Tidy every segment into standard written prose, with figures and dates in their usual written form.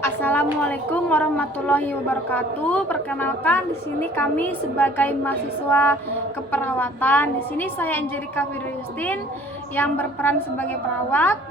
Assalamualaikum warahmatullahi wabarakatuh. Perkenalkan, di sini kami sebagai mahasiswa keperawatan. Di sini saya Angelika Firustin yang berperan sebagai perawat.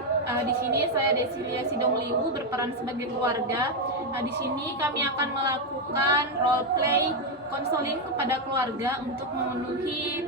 Di sini saya Desilia Sidongliwu berperan sebagai keluarga. Di sini kami akan melakukan role play konseling kepada keluarga untuk memenuhi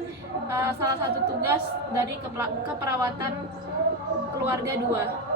salah satu tugas dari keperawatan keluarga 2.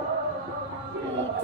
Baik,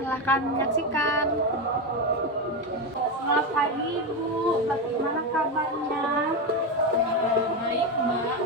silahkan menyaksikan. Selamat pagi Ibu, bagaimana kabarnya? Baik Mbak.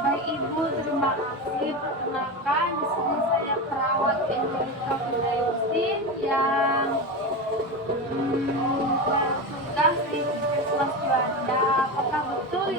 Baik Ibu, terima kasih. Perkenalkan, di sini saya perawat Angelika Firustin yang bertugas di Puskesmas Juanda. Apakah betul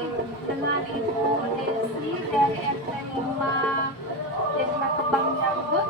dengan Ibu Desi dari RT 5 Desa Kebang Janggut?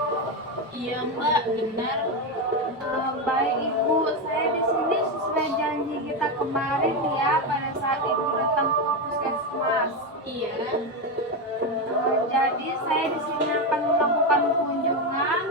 Iya Mbak, benar. Baik Ibu, saya di sini sesuai janji kita kemarin ya pada saat Ibu datang ke puskesmas. Iya. Jadi saya di sini akan melakukan kunjungan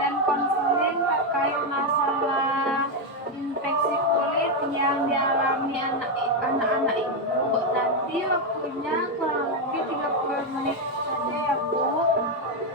dan konseling terkait masalah infeksi kulit yang dialami anak-anak Ibu. Nanti waktunya kurang lebih 30 menit saja ya Bu.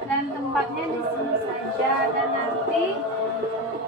Dan tempatnya di sini saja, dan nanti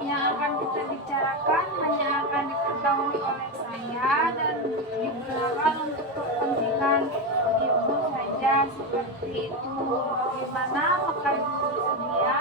yang akan kita bicarakan hanya akan diketahui oleh saya dan digunakan untuk kepentingan Ibu saja, seperti itu. Bagaimana, apakah Ibu bersedia?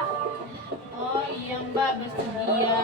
Oh iya Mbak, bersedia.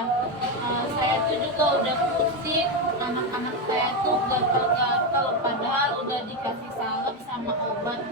Saya tuh juga udah pusing, anak-anak saya tuh gatal-gatal padahal udah dikasih salep sama obat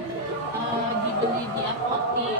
dibeli di apotek.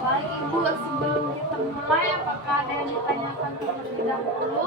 Baik Ibu, sebelum kita mulai, apakah ada yang ditanyakan terlebih dahulu?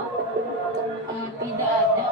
Tidak ada.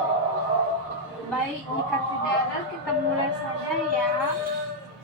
Baik, jika tidak ada, kita mulai saja ya.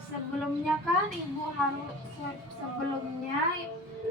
Sebelumnya kan Ibu harus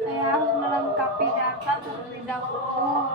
saya harus melengkapi data terlebih dahulu.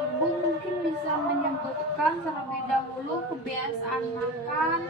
Ibu mungkin bisa menyebutkan terlebih dahulu kebiasaan makan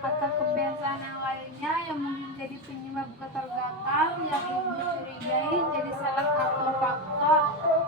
atau kebiasaan yang lainnya yang mungkin jadi penyebab gatal-gatal yang Ibu curigai jadi salah satu faktor.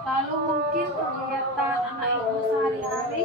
Lalu mungkin kegiatan anak Ibu sehari-hari.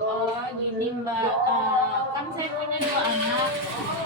Oh gini Mbak, kan saya punya 2 anak.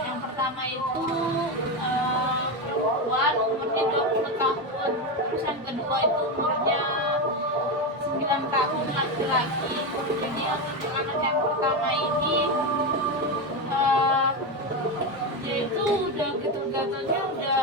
Yang pertama itu perempuan, umurnya 20 tahun. Terus yang kedua itu umurnya 9 tahun, laki-laki. Jadi untuk anak yang pertama ini dia itu udah gatal-gatalnya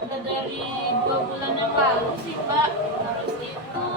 udah dari 2 bulan yang lalu sih Mbak. Terus itu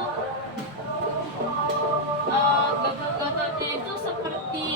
gatal-gatalnya itu seperti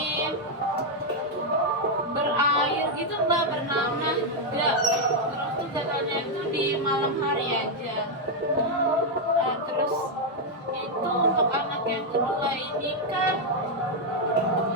berair gitu Mbak, bernanah juga. Terus tuh gatalnya itu di malam hari aja. Terus itu untuk anak yang kedua ini kan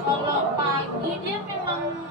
kalau pagi dia memang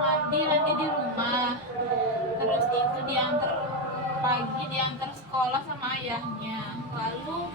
mandi di rumah. Terus itu diantar sekolah sama ayahnya. Lalu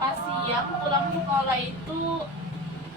pas siang pulang sekolah itu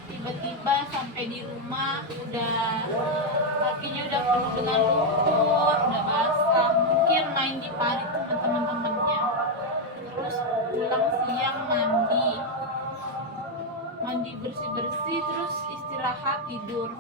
tiba-tiba sampai di rumah kakinya udah penuh dengan lumpur, udah basah, mungkin main di parit sama teman-temannya. Terus pulang siang mandi bersih-bersih, terus istirahat tidur.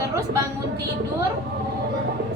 Terus bangun tidur,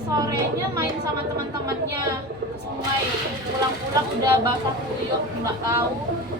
sorenya main sama teman-temannya ke sungai. Pulang-pulang udah basah kuyup, nggak tahu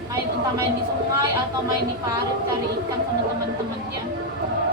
entah main di sungai atau main di parit cari ikan sama teman-temannya.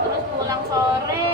Terus pulang sore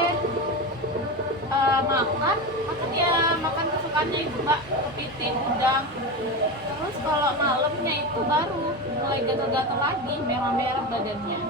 makan kesukaannya Ibu Mbak, kepiting, udang. Terus kalau malamnya itu baru mulai gatal-gatal lagi, merah-merah badannya.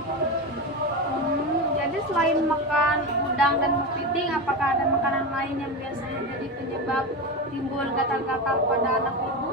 Jadi selain makan udang dan kepiting, apakah ada makanan lain yang biasanya jadi penyebab timbul gatal-gatal pada anak Ibu?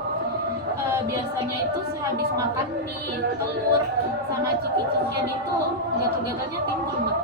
Biasanya itu sehabis makan mie, telur, sama ciki-cikian itu gatal-gatalnya timbul Mbak.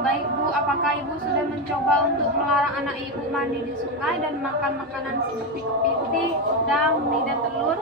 Baik Bu, apakah Ibu sudah mencoba untuk melarang anak Ibu mandi di sungai dan makan makanan seperti kepiting, udang, mie, dan telur?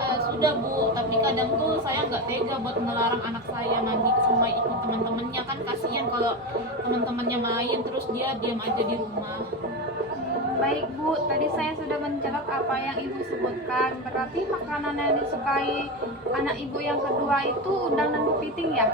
Sudah Bu, tapi kadang tuh saya nggak tega buat melarang anak saya mandi ke sungai ikut teman-temannya, kan kasihan kalau teman-temannya main terus dia diam aja di rumah. Baik Bu, tadi saya sudah mencatat apa yang Ibu sebutkan. Berarti makanan yang disukai anak Ibu yang kedua itu udang dan kepiting ya?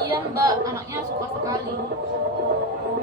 Iya Mbak, anaknya suka sekali.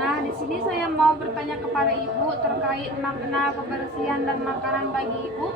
Nah, di sini saya mau bertanya kepada Ibu terkait makna kebersihan dan makanan bagi Ibu.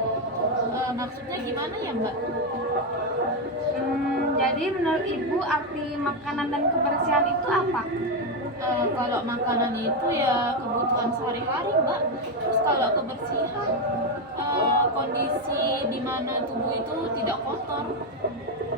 Maksudnya gimana ya Mbak? Jadi menurut Ibu arti makanan dan kebersihan itu apa? Kalau makanan itu ya kebutuhan sehari-hari Mbak. Terus kalau kebersihan, kondisi di mana tubuh itu tidak kotor.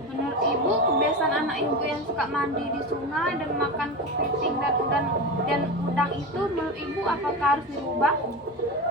Menurut Ibu, kebiasaan anak Ibu yang suka mandi di sungai dan makan kepiting dan udang itu menurut Ibu apakah harus dirubah?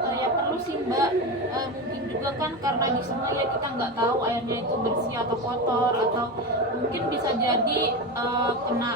Ya perlu sih Mbak. Mungkin juga kan karena di sungai ya kita nggak tahu airnya itu bersih atau kotor, atau mungkin bisa jadi kena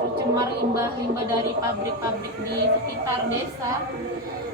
tercemar limbah-limbah dari pabrik-pabrik di sekitar desa.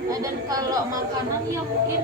Dan kalau makanan ya mungkin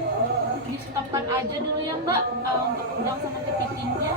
di-stopkan aja dulu ya Mbak, untuk udang sama kepitingnya.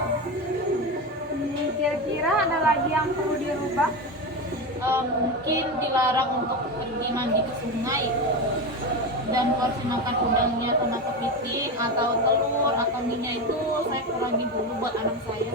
Kira-kira ada lagi yang perlu dirubah? Mungkin dilarang untuk pergi mandi ke sungai, dan porsi makan udangnya sama kepiting atau telur atau minyak itu saya kurangi dulu buat anak saya.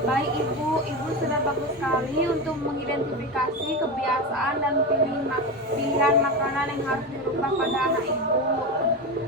Baik Ibu sudah bagus sekali untuk mengidentifikasi kebiasaan dan pilihan makanan yang harus dirubah pada anak Ibu.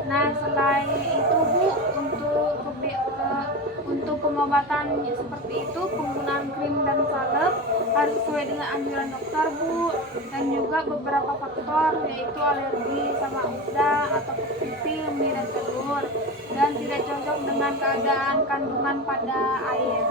Nah, selain itu Bu, untuk pengobatan seperti itu penggunaan krim dan salep harus sesuai dengan anjuran dokter Bu, dan juga beberapa faktor yaitu alergi sama udang atau kepiting, mie dan telur, dan tidak cocok dengan keadaan kandungan pada air.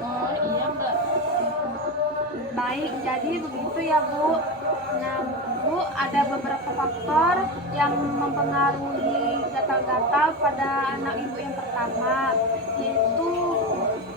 Oh iya Mbak. Baik, jadi begitu ya Bu. Nah Bu, ada beberapa faktor yang mempengaruhi gatal-gatal pada anak Ibu yang pertama, yaitu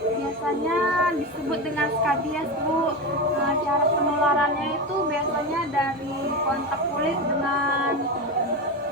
biasanya disebut dengan skabies Bu. Nah, cara penularannya itu biasanya dari kontak kulit dengan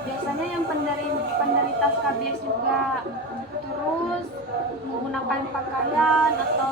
biasanya yang penderita skabies juga, terus menggunakan pakaian atau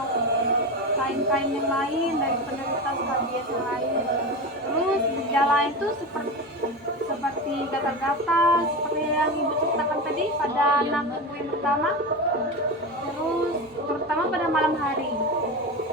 kain-kain yang lain dari penderita skabies yang lain. Terus gejala itu seperti gatal-gatal seperti yang Ibu ceritakan tadi pada anak Ibu yang pertama, terus terutama pada malam hari,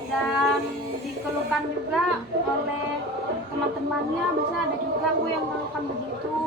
dan dikeluhkan juga oleh teman-temannya. Biasanya ada juga Bu yang mengeluhkan begitu.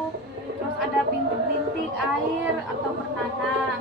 Terus ada bintik-bintik air atau bernanah.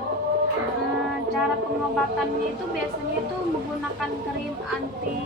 Cara pengobatannya itu biasanya itu menggunakan krim anti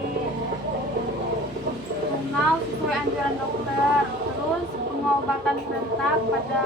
fungal sesuai anjuran dokter. Terus pengobatan serentak pada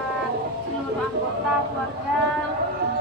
seluruh anggota keluarga.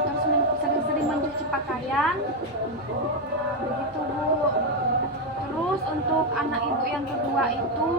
Terus sering-sering mencuci pakaian. Nah, begitu Bu. Terus untuk anak Ibu yang kedua itu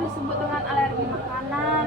disebut dengan alergi makanan.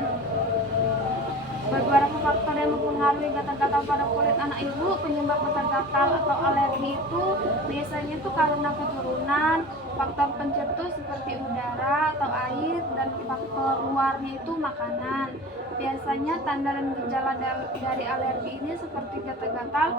Beberapa faktor yang mempengaruhi gatal-gatal pada kulit anak Ibu. Penyebab gatal-gatal atau alergi itu biasanya itu karena keturunan, faktor pencetus seperti udara atau air, dan faktor luarnya itu makanan. Biasanya tanda dan gejala dari alergi ini seperti gatal-gatal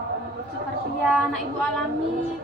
seperti yang anak Ibu alami.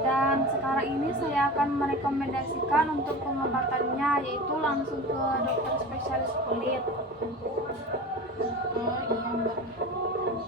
Dan sekarang ini saya akan merekomendasikan untuk pengobatannya, yaitu langsung ke dokter spesialis kulit. Oh iya Mbak.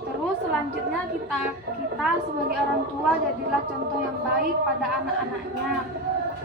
Terus selanjutnya kita sebagai orang tua jadilah contoh yang baik pada anak-anaknya.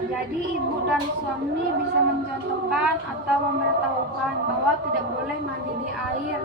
Jadi ibu dan suami bisa mencontohkan atau memberitahukan bahwa tidak boleh mandi di air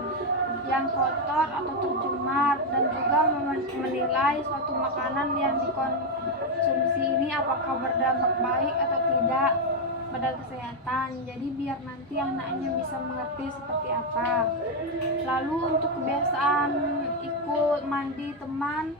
yang kotor atau tercemar, dan juga menilai suatu makanan yang dikonsumsi ini apakah berdampak baik atau tidak pada kesehatan. Jadi biar nanti anaknya bisa mengerti seperti apa. Lalu untuk kebiasaan ikut mandi teman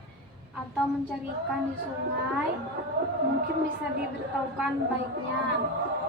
atau mencari ikan di sungai, mungkin bisa diberitahukan baiknya.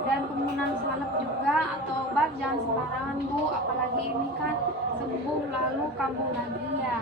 Dan penggunaan salep juga atau obat jangan sembarangan Bu, apalagi ini kan sembuh lalu kambuh lagi ya.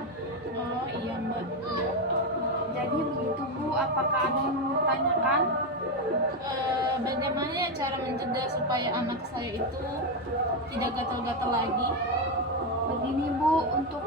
Oh iya Mbak. Jadi begitu Bu, apakah ada yang mau ditanyakan? Bagaimana ya cara mencegah supaya anak saya itu tidak gatal-gatal lagi? Begini Bu, untuk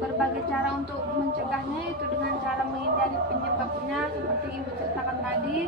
berbagai cara untuk mencegahnya itu dengan cara menghindari penyebabnya seperti seperti Ibu ceritakan tadi,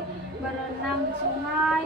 berenang di sungai,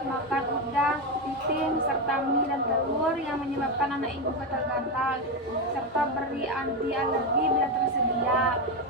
makan udang, kepiting, serta mie dan telur yang menyebabkan anak Ibu gatal-gatal, serta beri anti alergi bila tersedia.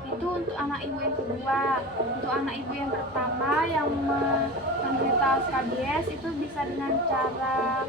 Itu untuk anak Ibu yang kedua. Untuk anak Ibu yang pertama yang menderita skabies itu bisa dengan cara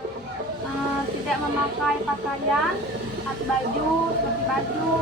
tidak memakai pakaian atau baju seperti baju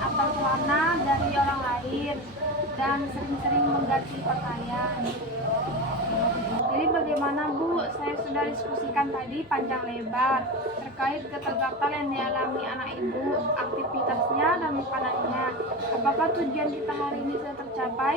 atau celana dari orang lain dan sering-sering mengganti pakaian. Jadi bagaimana Bu? Saya sudah diskusikan tadi panjang lebar terkait gatal-gatal yang dialami anak Ibu, aktivitasnya dan makanannya. Apakah tujuan kita hari ini sudah tercapai?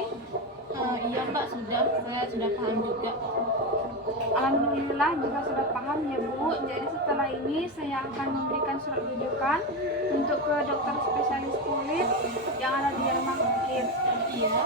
Iya Mbak, saya sudah paham juga. Alhamdulillah jika sudah paham ya Bu. Jadi setelah ini saya akan memberikan surat rujukan untuk ke dokter spesialis kulit yang ada di rumah sakit. Iya.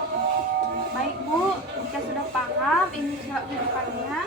Baik Bu, jika sudah paham ini surat rujukannya.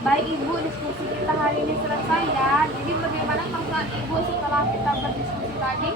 Baik Ibu, diskusi kita hari ini selesai ya. Jadi bagaimana perasaan Ibu setelah kita berdiskusi tadi?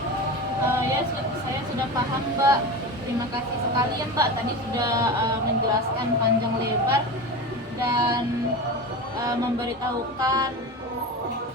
Ya, saya sudah paham Mbak. Terima kasih sekali ya Mbak, tadi sudah menjelaskan panjang lebar dan memberitahukan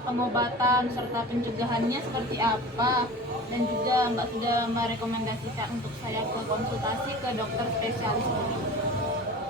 pengobatan serta pencegahannya seperti apa, dan juga Mbak sudah merekomendasikan untuk saya ke konsultasi ke dokter spesialis kulit.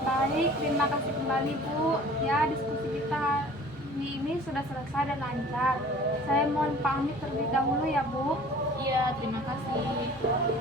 Baik, terima kasih kembali Bu. Ya, diskusi kita ini sudah selesai dan lancar. Saya mohon pamit terlebih dahulu ya Bu. Iya, terima kasih.